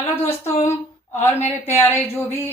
Hello दोस्तों और मेरे प्यारे जो भी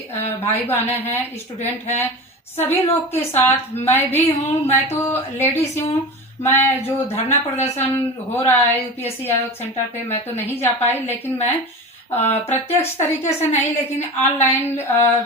भाई बहने हैं, स्टूडेंट हैं, सभी लोग के साथ मैं भी हूँ। मैं तो लेडीज हूँ। मैं जो धरना प्रदर्शन हो रहा है यूपीएससी आयोग सेंटर पे, मैं तो नहीं जा पाई, लेकिन मैं प्रत्यक्ष तरीके से नहीं, लेकिन ऑनलाइन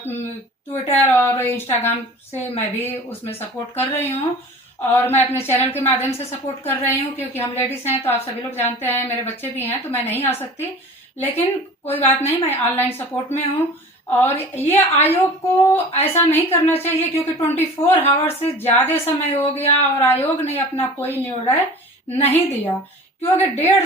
ट्विटर और इंस्टाग्राम से मैं भी उसमें सपोर्ट कर रही हूँ। और मैं अपने चैनल के माध्यम से सपोर्ट कर रही हूँ, क्योंकि हम लेडीज हैं तो आप सभी लोग जानते हैं, मेरे बच्चे भी हैं तो मैं नहीं आ सकती। लेकिन कोई बात नहीं, मैं ऑनलाइन सपोर्ट में हूँ। और ये आयोग को ऐसा नहीं करना चाहिए, क्योंकि 24 आवर्स से ज्यादा समय हो गया और आयोग ने अपना कोई निर्णय नहीं दिया। क्योंकि 1.5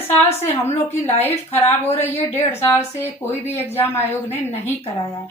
साल से हम लोग की लाइफ खराब हो रही है। 1.5 साल से कोई भी एग्जाम आयोग ने नहीं कराया।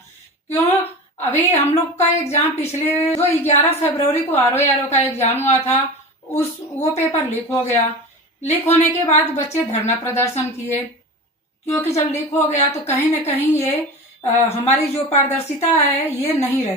क्यों? अभी हम लोग का एग्जाम पिछले जो 11 फरवरी को आरओ का एग्जाम हुआ था, वो पेपर लीक हो गया। लीक होने के बाद बच्चे धरना प्रदर्शन किए, क्योंकि जब लीक हो गया तो कहीं ना कहीं ये हमारी जो पारदर्शिता है ये नहीं रही।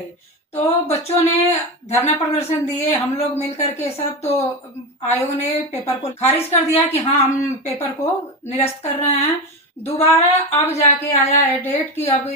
तो बच्चों ने धरना प्रदर्शन दिए, हम लोग मिलकर के सब, तो आयोग ने पेपर को खारिज कर दिया कि हाँ, हम पेपर को निरस्त कर रहे हैं। दोबारा अब जाके आया है डेट कि अब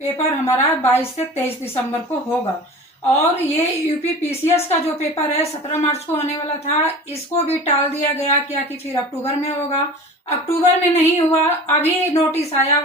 पेपर हमारा 22 से 23 दिसंबर को होगा। और ये यूपी पीसीएस का जो पेपर है 17 मार्च को होने वाला था, इसको भी टाल दिया गया। क्या कि फिर अक्टूबर में होगा। अक्टूबर में नहीं हुआ। अभी नोटिस आया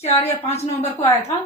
4 या 5 नवंबर को आया था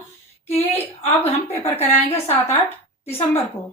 कि अब हम पेपर कराएंगे 7-8 दिसंबर को।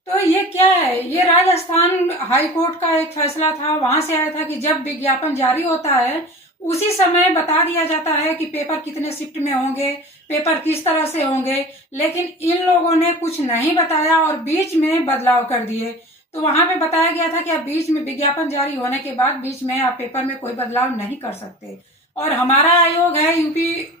तो ये क्या है? ये राजस्थान हाई कोर्ट का एक फैसला था, वहां से आया था कि जब विज्ञापन जारी होता है उसी समय बता दिया जाता है कि पेपर कितने शिफ्ट में होंगे, पेपर किस तरह से होंगे। लेकिन इन लोगों ने कुछ नहीं बताया और बीच में बदलाव कर दिए। तो वहां पे बताया गया था कि आप बीच में विज्ञापन जारी होने के बाद बीच में आप पेपर में कोई बदलाव नहीं कर सकते। और हमारा आयोग है यूपी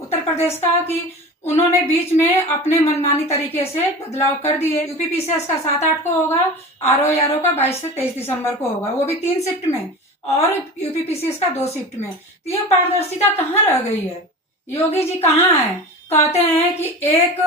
उत्तर प्रदेश का कि उन्होंने बीच में अपने मनमानी तरीके से बदलाव कर दिए। यूपी पीसीएस का 7-8 को होगा, आरओ का 22 से 23 दिसंबर को होगा, वो भी 3 शिफ्ट में, और यूपी पीसीएस का 2 शिफ्ट में। तो ये पारदर्शिता कहाँ रह गई है? योगी जी कहाँ है? कहते हैं कि एक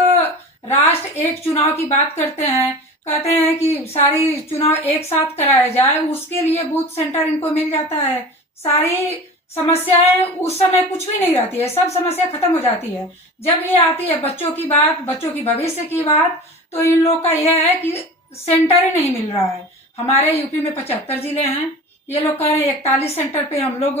राष्ट्र एक चुनाव की बात करते हैं, कहते हैं कि सारी चुनाव एक साथ कराया जाए, उसके लिए बूथ सेंटर इनको मिल जाता है। सारी समस्याएं उस समय कुछ भी नहीं रहती है, सब समस्या खत्म हो जाती है। जब ये आती है बच्चों की बात, बच्चों की भविष्य की बात, तो इन लोग का यह है कि सेंटर ही नहीं मिल रहा है। हमारे यूपी में 75 जिले हैं, ये लोग कह रहे हैं 41 सेंटर पे हम लोग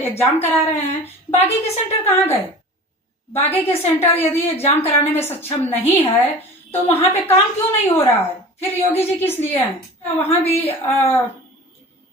एग्जाम करा रहे हैं। बाकी के सेंटर कहाँ गए? बाकी के सेंटर यदि एग्जाम कराने में सक्षम नहीं है तो वहां पे काम क्यों नहीं हो रहा है? फिर योगी जी किस लिए हैं? वहां भी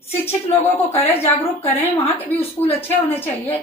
शिक्षित लोगों को करें, जागरूक करें। वहां के भी स्कूल अच्छे होने चाहिए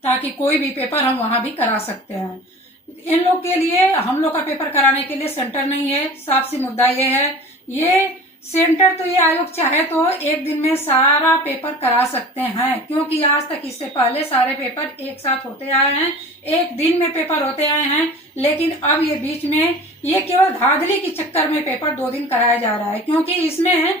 ताकि कोई भी पेपर हम वहां भी करा सकते हैं। इन लोग के लिए, हम लोग का पेपर कराने के लिए सेंटर नहीं है। साफ सी मुद्दा ये है। ये सेंटर तो ये आयोग चाहे तो एक दिन में सारा पेपर करा सकते हैं, क्योंकि आज तक इससे पहले सारे पेपर एक साथ होते आए हैं, एक दिन में पेपर होते आए हैं। लेकिन अब ये बीच में ये केवल धांधली के चक्कर में पेपर 2 दिन कराया जा रहा है, क्योंकि इसमें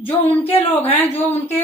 जो उनके लोग हैं, जो उनके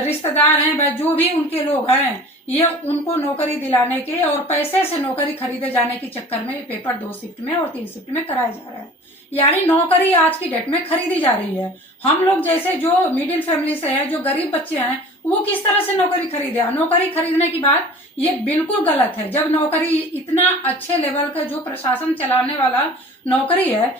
रिश्तेदार हैं, जो भी उनके लोग हैं, ये उनको नौकरी दिलाने के और पैसे से नौकरी खरीदे जाने के चक्कर में पेपर 2 शिफ्ट में और 3 शिफ्ट में कराया जा रहा है। यानी नौकरी आज की डेट में खरीदी जा रही है। हम लोग जैसे जो मिडिल फैमिली से है, जो गरीब बच्चे हैं, वो किस तरह से नौकरी खरीदे? नौकरी खरीदने की बात ये बिल्कुल गलत है। जब नौकरी इतना अच्छे लेवल का जो प्रशासन चलाने वाला नौकरी है,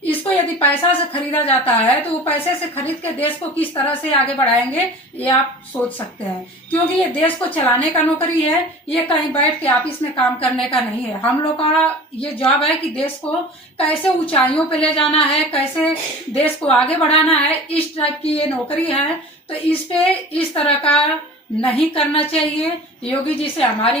इसको यदि पैसा से खरीदा जाता है तो वो पैसे से खरीद के देश को किस तरह से आगे बढ़ाएंगे, ये आप सोच सकते हैं। क्योंकि ये देश को चलाने का नौकरी है, ये कहीं बैठ के ऑफिस में काम करने का नहीं है। हम लोग का ये जॉब है कि देश को कैसे ऊंचाइयों पे ले जाना है, कैसे देश को आगे बढ़ाना है, इस टाइप की ये नौकरी है। तो इस पे इस तरह का नहीं करना चाहिए। योगी जी से हमारी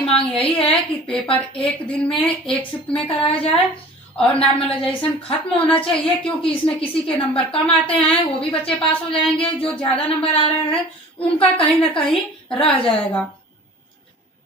मांग यही है कि पेपर एक दिन में एक शिफ्ट में कराया जाए और नॉर्मलाइजेशन खत्म होना चाहिए, क्योंकि इसमें किसी के नंबर कम आते हैं वो भी बच्चे पास हो जाएंगे, जो ज्यादा नंबर आ रहे हैं उनका कहीं ना कहीं रह जाएगा।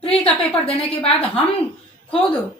प्री का पेपर देने के बाद हम खुद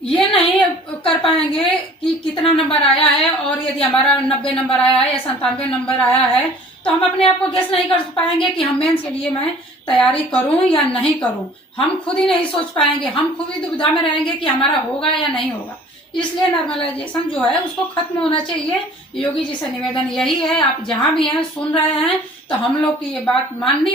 ये नहीं कर पाएंगे कि कितना नंबर आया है, और यदि हमारा 90 नंबर आया है या 97 नंबर आया है तो हम अपने आप को गेस नहीं कर पाएंगे कि हम मेंस के लिए मैं तैयारी करूं या नहीं करूं। हम खुद ही नहीं सोच पाएंगे, हम खुद ही दुविधा में रहेंगे कि हमारा होगा या नहीं होगा। इसलिए नॉर्मलाइजेशन जो है उसको खत्म होना चाहिए। योगी जी से निवेदन यही है, आप जहां भी हैं सुन रहे हैं तो हम लोग की ये बात माननी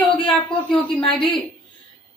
होगी आपको, क्योंकि मैं भी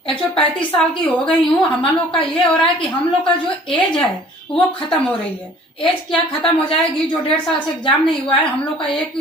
135 साल की हो गई हूँ। हम लोग का ये हो रहा है कि हम लोग का जो एज है वो खत्म हो रही है। एज क्या खत्म हो जाएगी, जो 1.5 साल से एग्जाम नहीं हुआ है, हम लोग का एक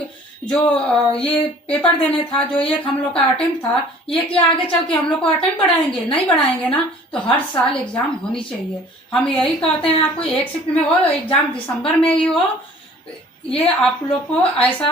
जो ये पेपर देने था, जो एक हम लोग का अटेम्प्ट था, ये क्या आगे चल के हम लोग को अटेम्प्ट बढ़ाएंगे? नहीं बढ़ाएंगे ना। तो हर साल एग्जाम होनी चाहिए। हम यही कहते हैं आपको, एक शिफ्ट में हो एग्जाम, दिसंबर में ही हो। ये आप लोग को ऐसा,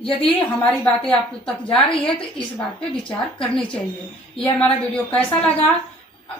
यदि हमारी बातें आप तक जा रही है तो इस बात पे विचार करनी चाहिए। ये हमारा वीडियो कैसा लगा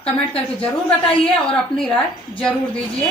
कमेंट करके जरूर बताइए और अपनी राय जरूर दीजिए।